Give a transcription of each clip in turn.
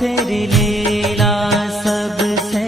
तेरी लीला सबसे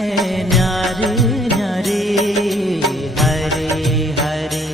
न्यारी न्यारी, हरे हरे।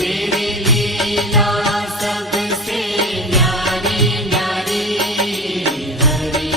तेरी लीला सबसे न्यारी न्यारी, हरे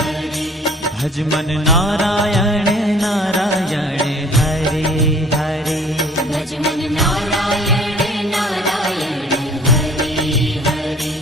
हरे। भज मन नारायण नारायण, हरे हरे। भज मन नारायण नारायण, हरे हरे।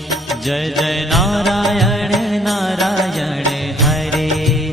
जय जय नारायण नारायण, हरे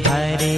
हरे।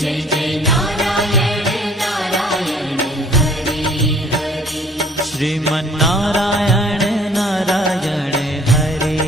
जय जय नारायण नारायण, हरे हरे। श्रीमन नारायण नारायण, हरे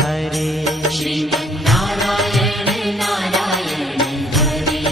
हरे। श्रीमन नारायण नारायण, हरे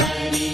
हरे।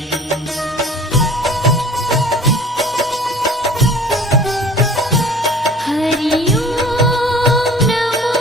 हरि ओम नमो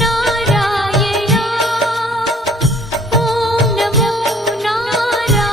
नारायण, ओम नमो नारायण।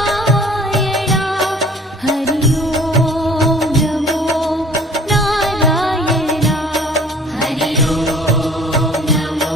हरि ओम नमो नारायण, हरि ओम नमो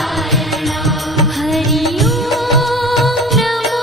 नारायण। हरि ओम नमो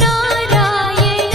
नारायण,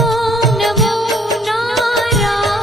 ओम नमो नारायण।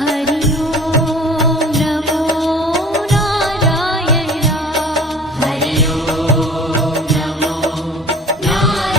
हरि ओम नमो नारायण, हरि ओम नमो नारायण।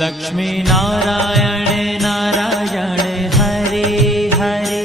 लक्ष्मी नारायण नारायण, हरे हरे।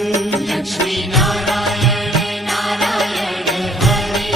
लक्ष्मी नारायण नारायण, हरे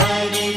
हरे।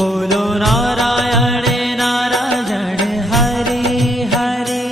बोलो नारायण नारायण, हरे हरे।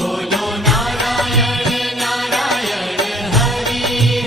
बोलो नारायण नारायण, हरे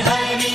हरे।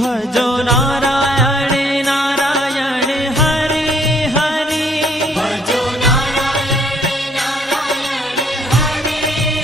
भजो नारायण नारायण, हरे हरे। भजो नारायण नारायण, हरे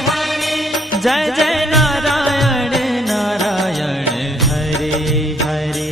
हरे। जय जय नारायण नारायण, हरे हरे।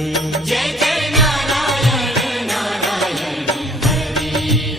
जय जय नारायण नारायण, हरे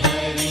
हरे।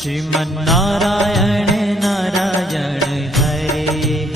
श्रीमन नारायण नारायण, हरे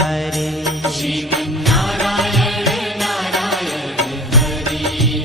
हरे। श्रीमन नारायण नारायण, हरे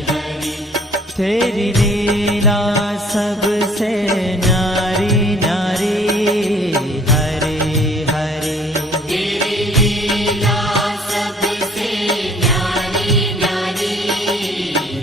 हरे। तेरी लीला सबसे न्यारी न्यारी, हरे हरे। तेरी लीला सबसे न्यारी न्यारी,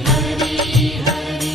हरे हरे।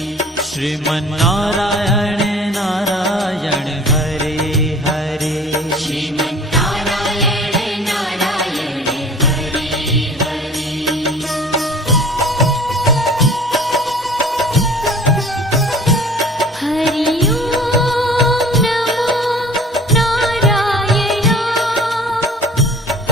श्रीमन नारायण नारायण, हरे हरे। श्रीमन नारायण नारायण, हरे हरे। हरि ओम नमो नारायण,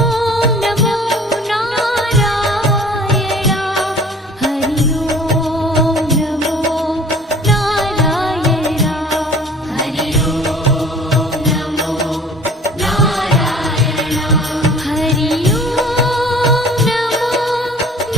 ओम नमो नारायण। हरि ओम नमो नारायण, हरि ओम नमो नारायण। हरि ओम नमो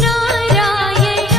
नारायण,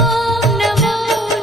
ओम नमो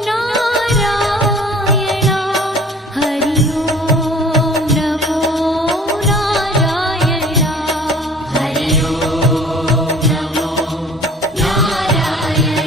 नारायण। हरि ओम नमो नारायण, हरि ओम नमो नारायण।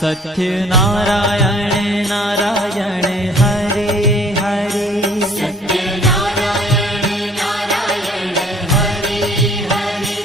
सत्य नारायण नारायण, हरे हरे। सत्य नारायण नारायण, हरे हरे।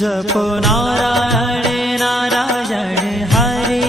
जपो नारायण नारायण, हरे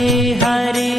हरे।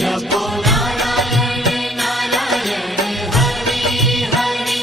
जपो नारायण नारायण, हरे हरे।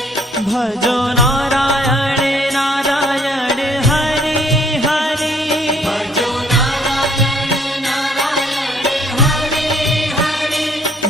भजो नारायण नारायण, हरे हरे। भजो नारायण नारायण, हरे हरे।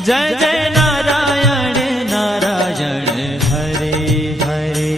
जय जय नारायण नारायण, हरे हरे।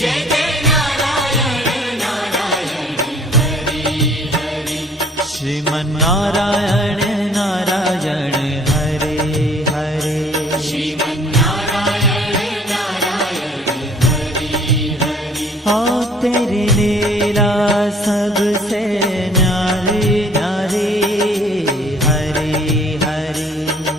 जय जय नारायण नारायण, हरे हरे। श्रीमन नारायण नारायण, हरे हरे। श्रीमन नारायण नारायण, हरे हरे। तेरे लिए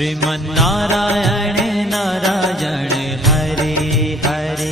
श्रीमन्नारायण नारायण हरे हरे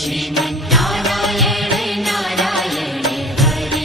श्रीमन्नारायण नारायण हरे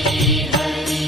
हरे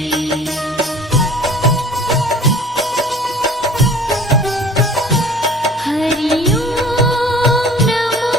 हरि ओम नमो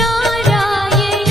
नारायण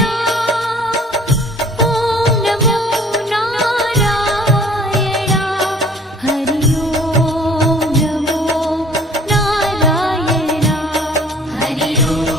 ओम नमो नारायण हरि ओम नमो नारायण हरि ओम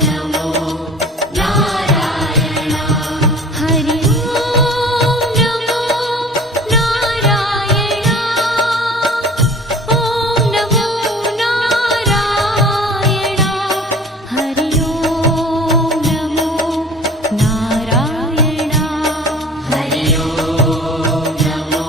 नमो नारायण हरि ओम नमो नारायण ओम नमो नारायण हरि ओम नमो नारायण हरि ओम नमो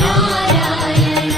नारायण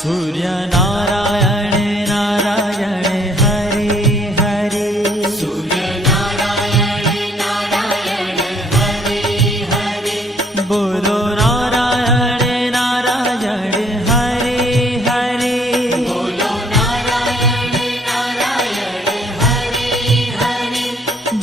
सूर्य नारायण नारायण हरे हरे सूर्य नारायण नारायण हरे हरे बोलो नारायण नारायण हरे हरे बोलो नारायण नारायण हरे हरे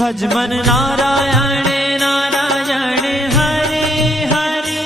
भजमन नारायण नारायण हरे हरे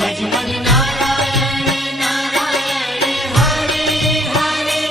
भजमन नारायण नारायण हरे हरे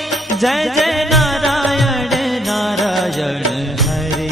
जय जय नारायण नारायण हरे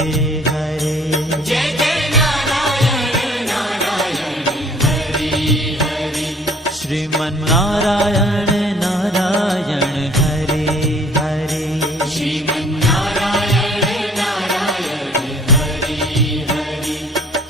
हरे जय जय नारायण नारायण हरे हरे श्रीमन्नारायण नारायण हरे हरे श्रीमन्नारायण नारायण हरे हरे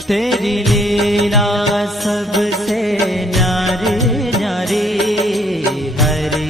तेरी लीला सबसे न्यारी न्यारी हरे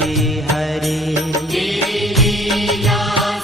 हरे तेरी लीला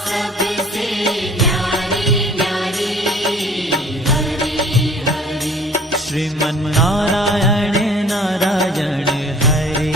सबसे न्यारी न्यारी हरे हरे श्रीमन्नारायण नारायण हरे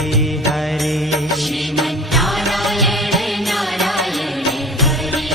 हरे श्रीमन्नारायण नारायण हरे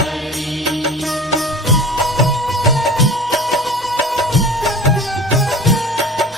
हरे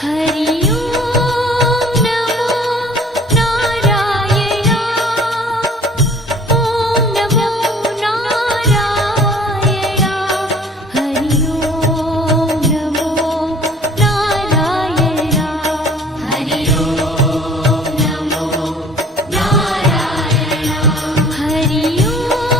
हरि ओम नमो नारायण ओम नमो नारायण हरि ओम नमो नारायण हरि ओम नमो नारायण हरि ओम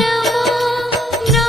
नमो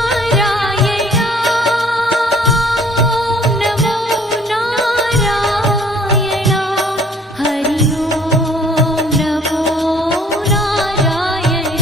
नारायण ओम नमो नारायण हरि ओम नमो नारायण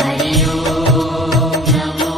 हरि ओम नमो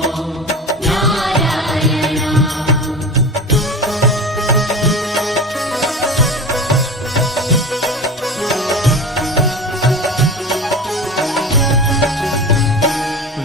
नारायण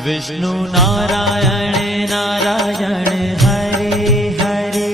विष्णु नारायण नारायण हरे हरे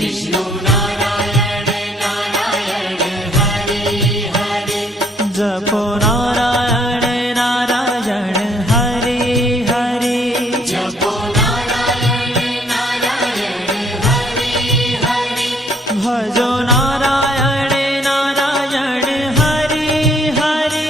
विष्णु नारायण नारायण हरे हरे जपो नारायण नारायण हरे हरे जपो नारायण नारायण हरे हरे भजो नारायण नारायण हरे हरे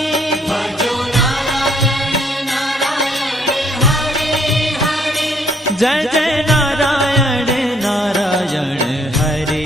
भजो नारायण नारायण हरे हरे जय जय नारायण नारायण हरे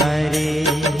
हरे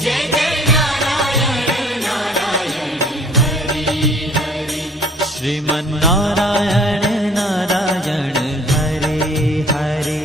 जय जय नारायण नारायण हरे हरे श्रीमन्नारायण नारायण हरे हरे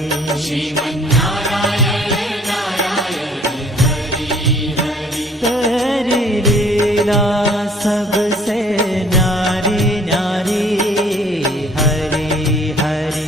श्रीमन्नारायण नारायण हरे हरे तेरी लीला सबसे न्यारी न्यारी हरे हरे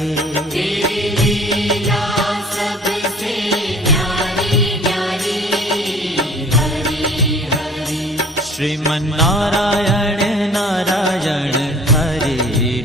तेरी लीला सबसे न्यारी न्यारी हरे हरे श्रीमन्नारायण नारायण हरे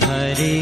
हरे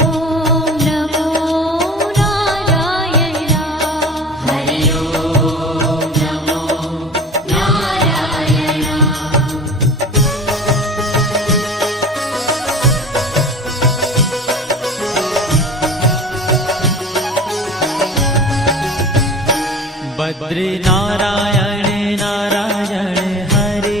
बद्री नारायण नारायण हरे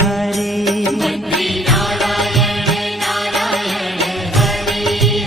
हरे बद्री नारायण नारायण हरे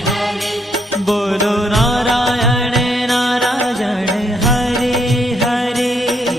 हरे बोलो नारायण नारायण हरे हरे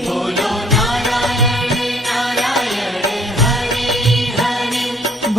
बोलो नारायण नारायण हरे हरे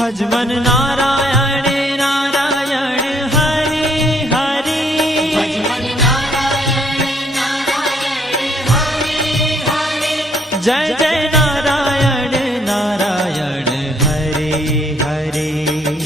भजमन नारायण नारायण हरे हरे भजमन नारायण नारायण हरे हरे जय जय नारायण नारायण हरे हरे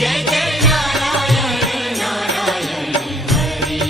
जय जय नारायण नारायण हरे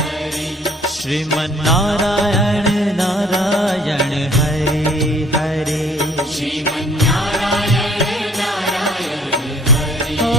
हरे श्रीमन नारायण नारायण हरे हरे श्रीमन्नारायण नारायण हरे ओ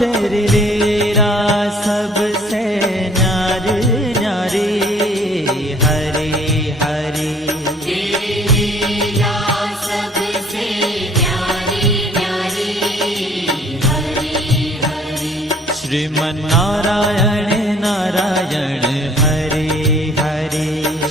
तेरी लीला सबसे न्यारी न्यारी हरे हरे तेरी लीला सबसे न्यारी न्यारी हरे हरे श्रीमन नारायण नारायण हरे हरे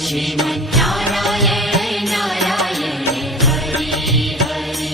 श्रीमन्नारायण नारायण हरे हरे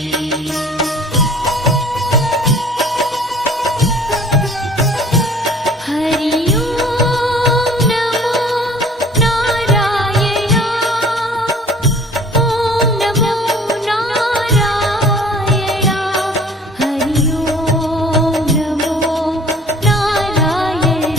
हरि ओम नमो नारायण ओम नमो नारायण हरि ओम नमो नारायण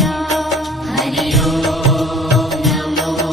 हरि ओम नमो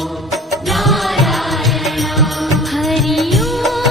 नारायण हरि ओम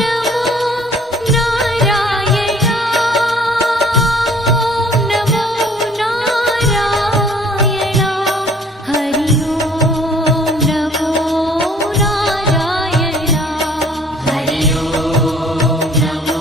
नमो नारायण ओम नमो नारायण हरि ओम नमो नारायण हरि ओम नमो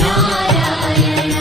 नारायण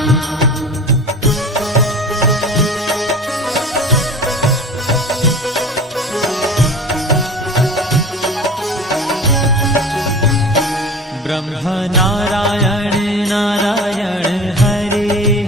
ब्रह्म नारायण नारायण हरे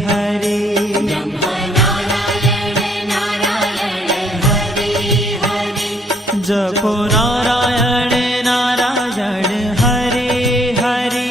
हरे नारायण नारायण हरे हरे जपो नारायण नारायण हरे हरे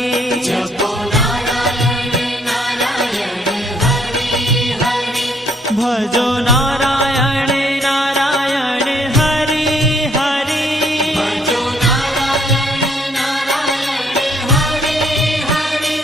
जपो नारायण नारायण हरे हरे भजो नारायण नारायण हरे हरे भजो नारायण नारायण हरे हरे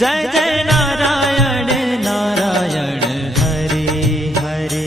जय जय नारायण नारायण हरे हरे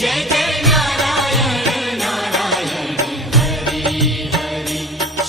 जय जय नारायण नारायण हरे हरे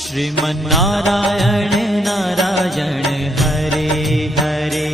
श्रीमन नारायण नारायण हरे हरे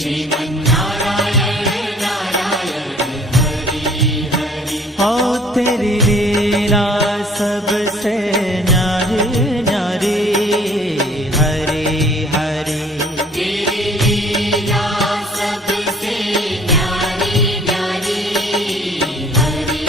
श्रीमन्नारायण नारायण हरे हरे हो तेरी लीला सबसे न्यारी न्यारी हरे हरे तेरी लीला सबसे न्यारी न्यारी हरे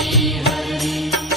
हरे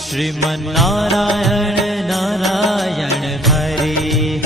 श्रीमन नारायण नारायण हरे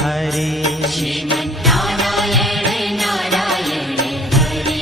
हरे श्रीमन्नारायण नारायण हरे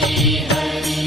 हरे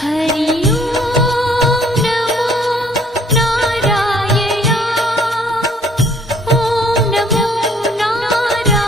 हरि ओम नमो नारायण ओम नमो नारायण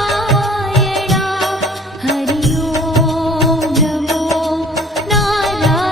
हरि ओम नमो नारायण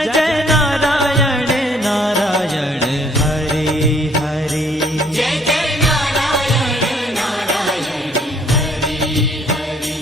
जय जय नारायण नारायण हरे हरे जय जय नारायण नारायण हरि हरि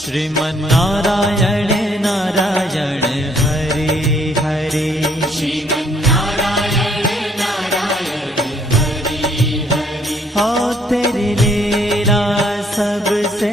श्रीमन्नारायण नारायण हरे हरे श्रीमन्नारायण नारायण हरि हरि हो तेरी लीला सबसे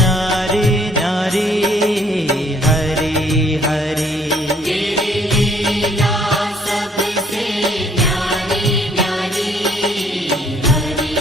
न्यारी न्यारी हरी हरी तेरी लीला सबसे न्यारी न्यारी हरि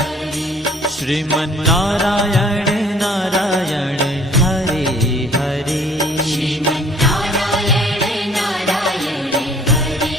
हरि श्रीमन्नारायण नारायण हरे हरे श्रीमन्नारायण नारायण हरि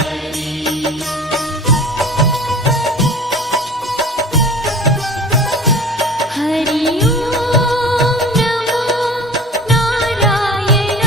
हरि हरि ओम नमो नारायण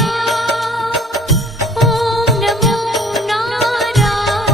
ओम नमो नारायण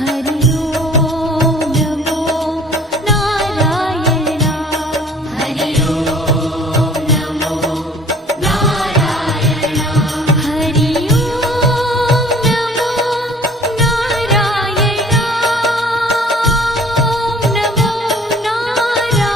हरि ओम नमो नारायण हरि ओम नमो नारायण हरि ओम नमो नारायण ओम नमो नारायण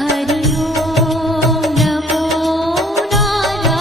हरि ओम नमो नारायण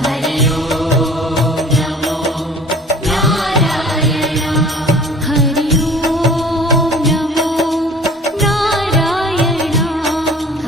हरि ओम नमो नारायण हरि ओम नमो नारायण हरि ओम नमो नारायण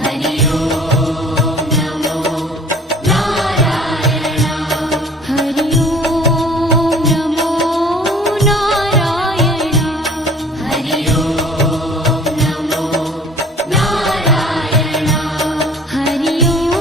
हरि ओम नमो नारायण हरि ओम नमो नारायण हरि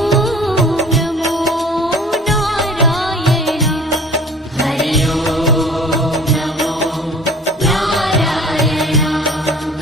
ओम नमो नारायण हरि ओम नमो नारायण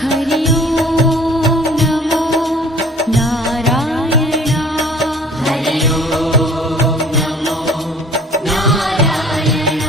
हरि ओम नमो नारायण हरि ओम नमो नारायण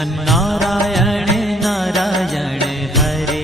श्रीमन्नारायण नारायण हरे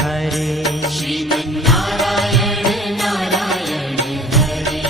हरे श्रीमन्नारायण नारायण हरि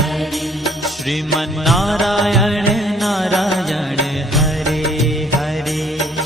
हरि श्रीमन्नारायण नारायण हरे हरे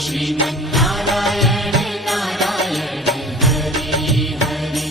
श्रीमन्नारायण नारायण हरि हरि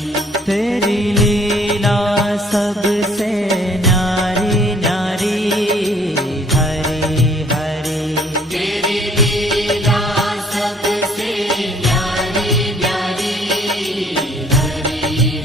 तेरी लीला सबसे न्यारी न्यारी हरे हरे तेरी लीला सबसे न्यारी न्यारी हरि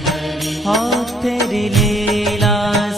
हरि हो तेरी लीला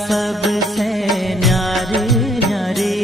सबसे न्यारी न्यारी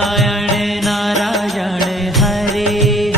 नारायण नारायण हरे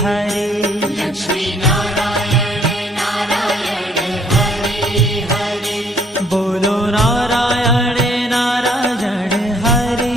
हरे लक्ष्मी नारायण नारायण हरे हरे बोलो नारायण नारायण हरे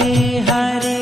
हरे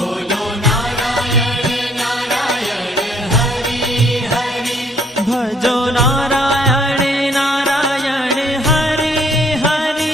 बोलो नारायण नारायण हरे हरे भजो नारायण नारायण हरे हरे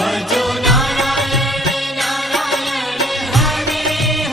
भजो नारायण नारायण हरे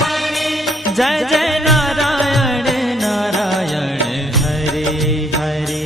हरे जय जय नारायण नारायण हरे हरे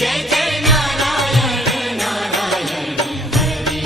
जय जय नारायण नारायण हरे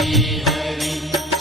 हरे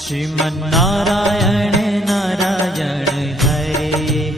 श्रीमन नारायण नारायण हरे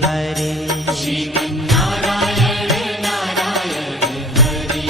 हरे श्रीमन्नारायण नारायण हरे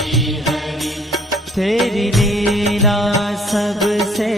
हरे तेरी लीला सबसे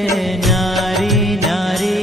न्यारी न्यारी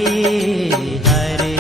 हरे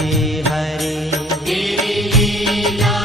हरे तेरी लीला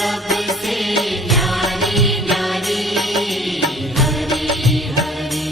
सबसे न्यारी न्यारी हरे हरे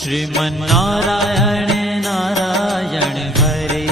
श्रीमन नारायण नारायण हरे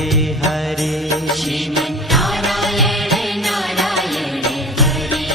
हरे श्रीमन्नारायण नारायण हरे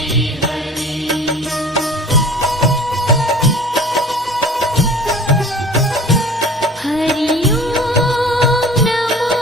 हरे हरि ओम नमो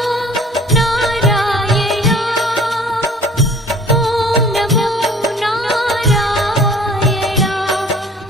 नारायण ओम नमो नारायण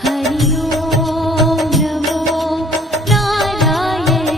हरि ओम नमो नारायण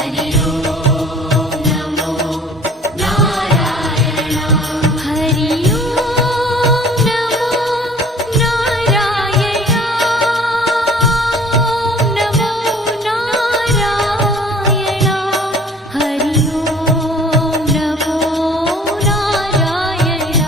हरि ओम नमो नारायण हरि ओम नमो नारायण ओम नमो नारायण हरि ओम नमो नारायण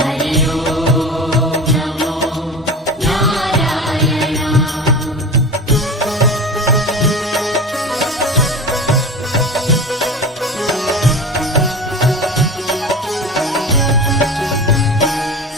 हरि ओम नमो नारायण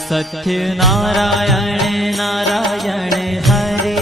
सत्य नारायण नारायण हरे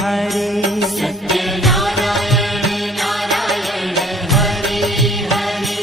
हरे सत्यनारायण नारायण हरे हरे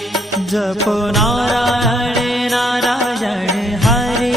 जपो नारायण नारायण हरे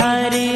हरे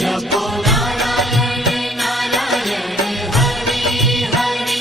जपो नारायण नारायण हरे हरे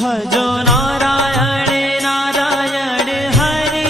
भजो नारायण नारायण हरे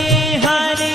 हरे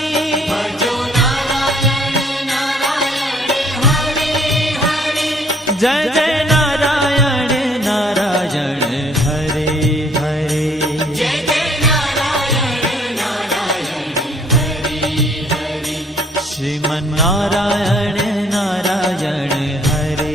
भजो नारायण नारायण हरे हरे जय जय नारायण नारायण हरे हरे जय जय नारायण नारायण हरे हरे श्रीमन नारायण नारायण हरे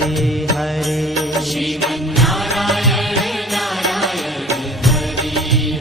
हरे श्रीमन्नारायण नारायण हरे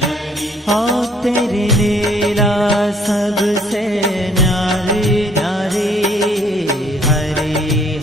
हरे हाँ तेरी लीला सबसे न्यारी न्यारी हरे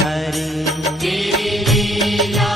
हरे तेरी लीला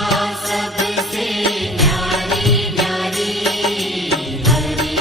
सबसे न्यारी न्यारी हरे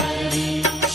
हरे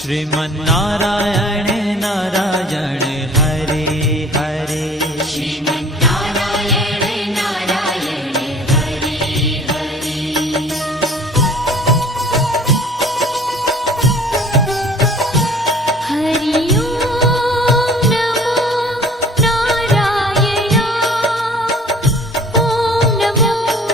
श्रीमन नारायण नारायण हरे हरे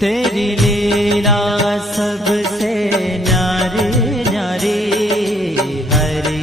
तेरी लीला सबसे न्यारी न्यारी हरि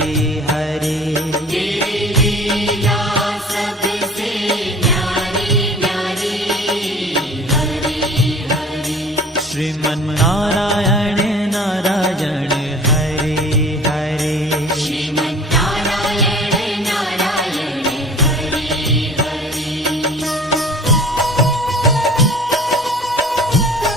हरि तेरी लीला सबसे न्यारी न्यारी हरि हरि श्रीमन्नारायण नारायण हरि हरि श्रीमन्नारायण नारायण हरि हरि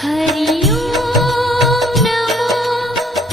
हरि ओम नमो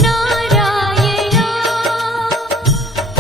नारायण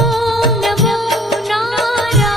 ओम नमो नारायण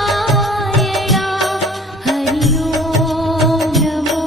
हरि ओम नमो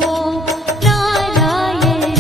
नारायण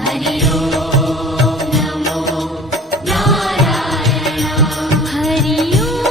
हरि ओम नमो नारायण हरि ओम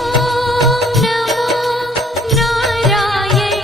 नमो नारायण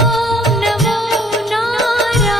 ओम नमो नारायण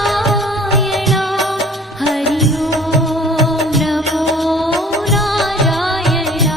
हरि ओम नमो नारायण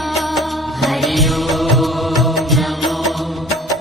हरि ओम नमो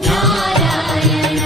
नारायण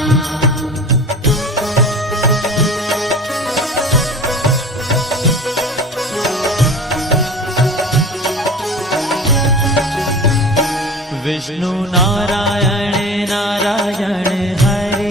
विष्णु नारायण नारायण हरे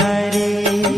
हरे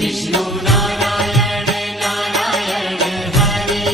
विष्णु नारायण नारायण हरि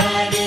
हरि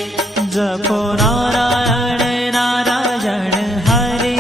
जपो नारायण नारायण हरे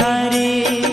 हरे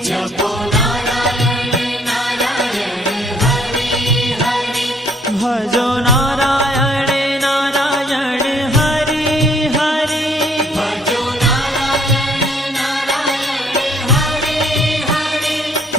जपो नारायण नारायण हरि हरि भजो नारायण नारायण हरे हरे भजो नारायण नारायण हरि हरि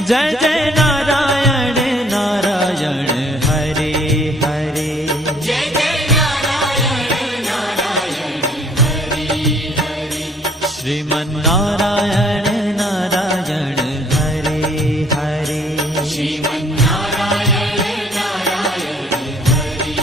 जय जय नारायण नारायण हरे हरे जय जय नारायण नारायण हरि हरि श्रीमन्नारायण नारायण हरे हरे श्रीमन्नारायण नारायण हरि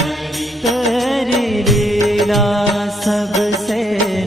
हरि तेरी लीला सबसे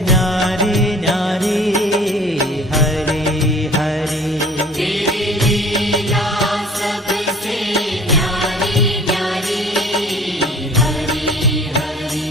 न्यारी न्यारी हरे हरे तेरी लीला सबसे न्यारी न्यारी हरि हरि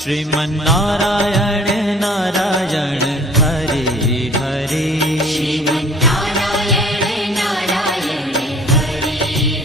श्रीमन्नारायण नारायण हरे हरे श्रीमन्नारायण नारायण हरि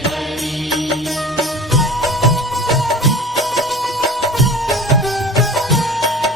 हरि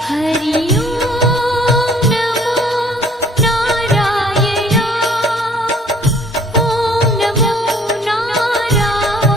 हरि ओम नमो नारायण ओम नमो नारायण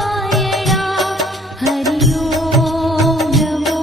हरि ओम नमो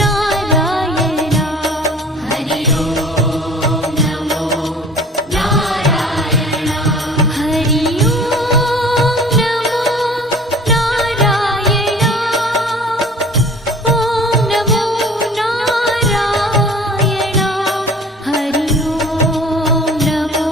नारायण हरि ओम नमो नारायण हरि ओम नमो नारायण ओम नमो नारायण हरि ओम नमो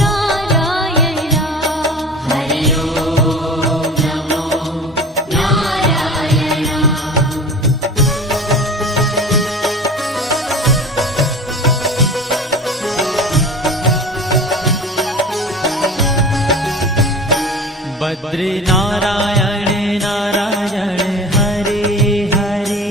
नारायण हरि ओम नमो नारायण बद्री नारायण नारायण हरे हरे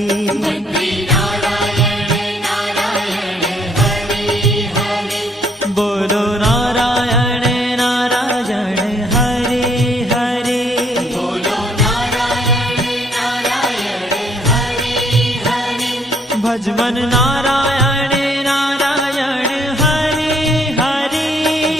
बद्री नारायण नारायण हरि हरि बोलो नारायण नारायण हरे हरे बोलो नारायण नारायण हरि हरि भजमन नारायण नारायण हरे हरे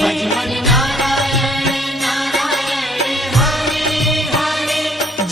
भजमन नारायण नारायण हरि हरि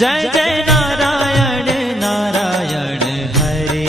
जय जय नारायण नारायण हरे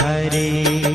हरे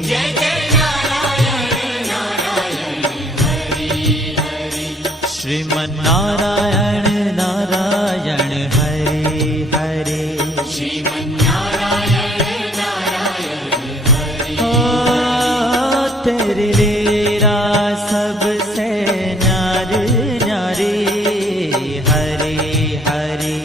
जय जय नारायण नारायण हरि हरि श्रीमन्नारायण नारायण हरे हरे श्रीमन्नारायण नारायण हरि ओ तेरी लीला सबसे न्यारी न्यारी हरे हरे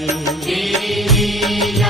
तेरी लीला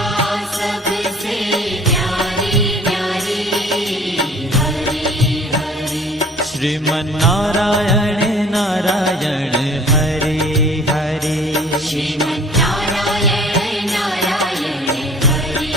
श्रीमन्नारायण नारायण हरि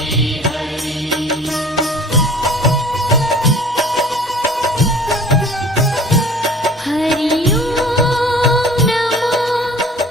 हरि हरि ओम नमो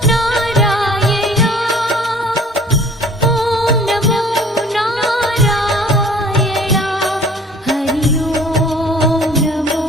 नारायण ओम नमो नारायण हरि ओम नमो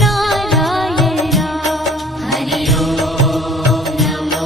नारायण हरि ओम नमो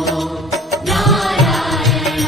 नारायण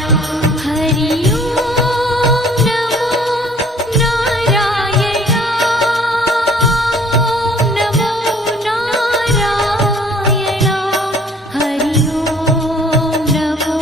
हरि ओम नमो नारायण ओम नमो नारायण हरि ओम नमो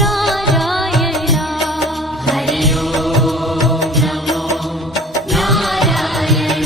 नारायण हरि ओम नमो नारायण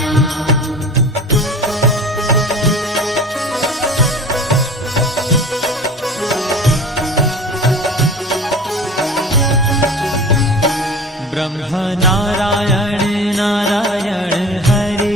ब्रह्म नारायण नारायण हरे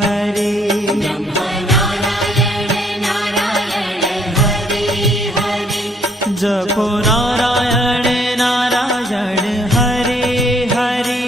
हरे नारायण नारायण हरि हरि जपो नारायण नारायण हरे हरे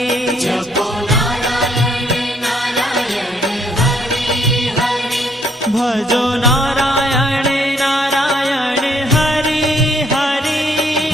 जपो नारायण नारायण हरि हरि भजो नारायण नारायण हरे हरे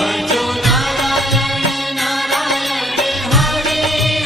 भजो नारायण नारायण हरि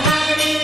हरि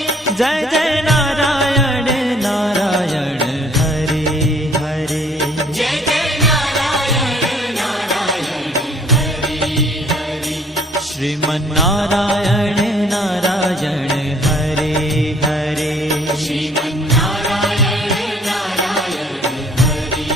जय जय नारायण नारायण हरे हरे जय जय नारायण नारायण हरि हरि श्रीमन्नारायण नारायण हरे हरे श्रीमन्नारायण नारायण हरि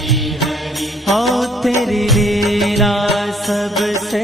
हरि हो तेरी लीला सबसे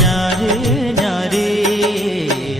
न्यारी न्यारी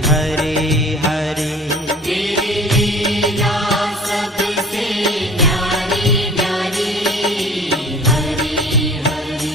हरे हरे तेरी लीला सबसे न्यारी न्यारी हरि हरि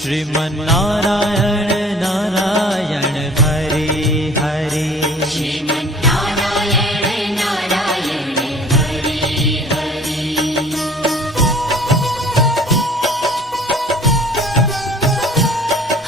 श्रीमन्नारायण नारायण हरे हरे श्रीमन्नारायण नारायण हरि हरि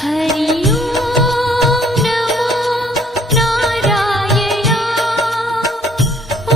हरि ओम नमो नारायण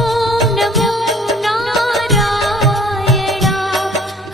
ओम नमो नारायण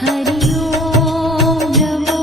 हरि ओम नमो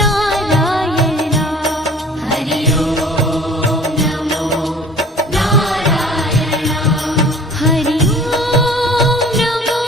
नारायण हरि ओम नमो नारायण हरि ओम नमो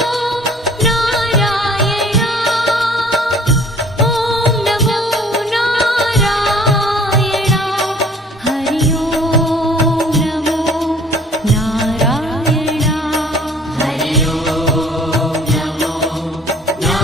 नारायण ओम नमो नारायण हरि ओम नमो नारायण हरि ओम नमो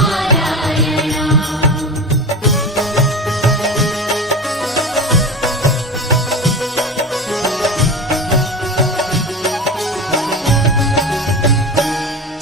नारायण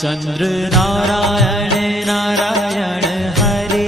चंद्र नारायण नारायण हरे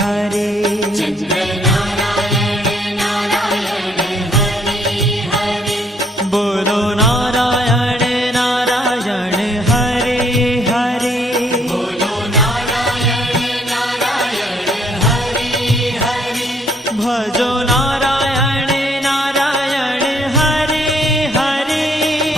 हरे चन्द्र नारायण नारायण हरि हरि बोलो नारायण नारायण हरे हरे बोलो नारायण नारायण हरि हरि भजो नारायण नारायण हरे हरे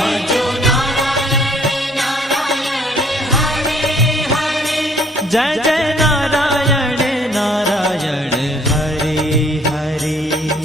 भजो नारायण नारायण हरि हरि जय जय नारायण नारायण हरे हरे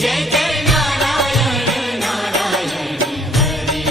जय जय नारायण नारायण हरि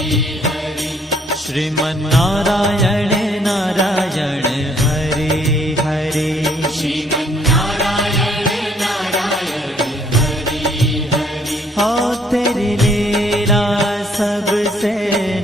हरि श्रीमन्नारायण नारायण हरे हरे श्रीमन्नारायण नारायण हरि हरि हो तेरी लीला सबसे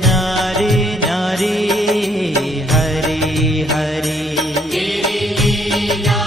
न्यारी न्यारी हरे हरे तेरी लीला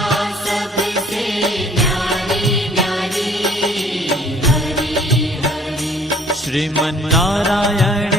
सबसे न्यारी न्यारी हरि हरि श्रीमन्नारायण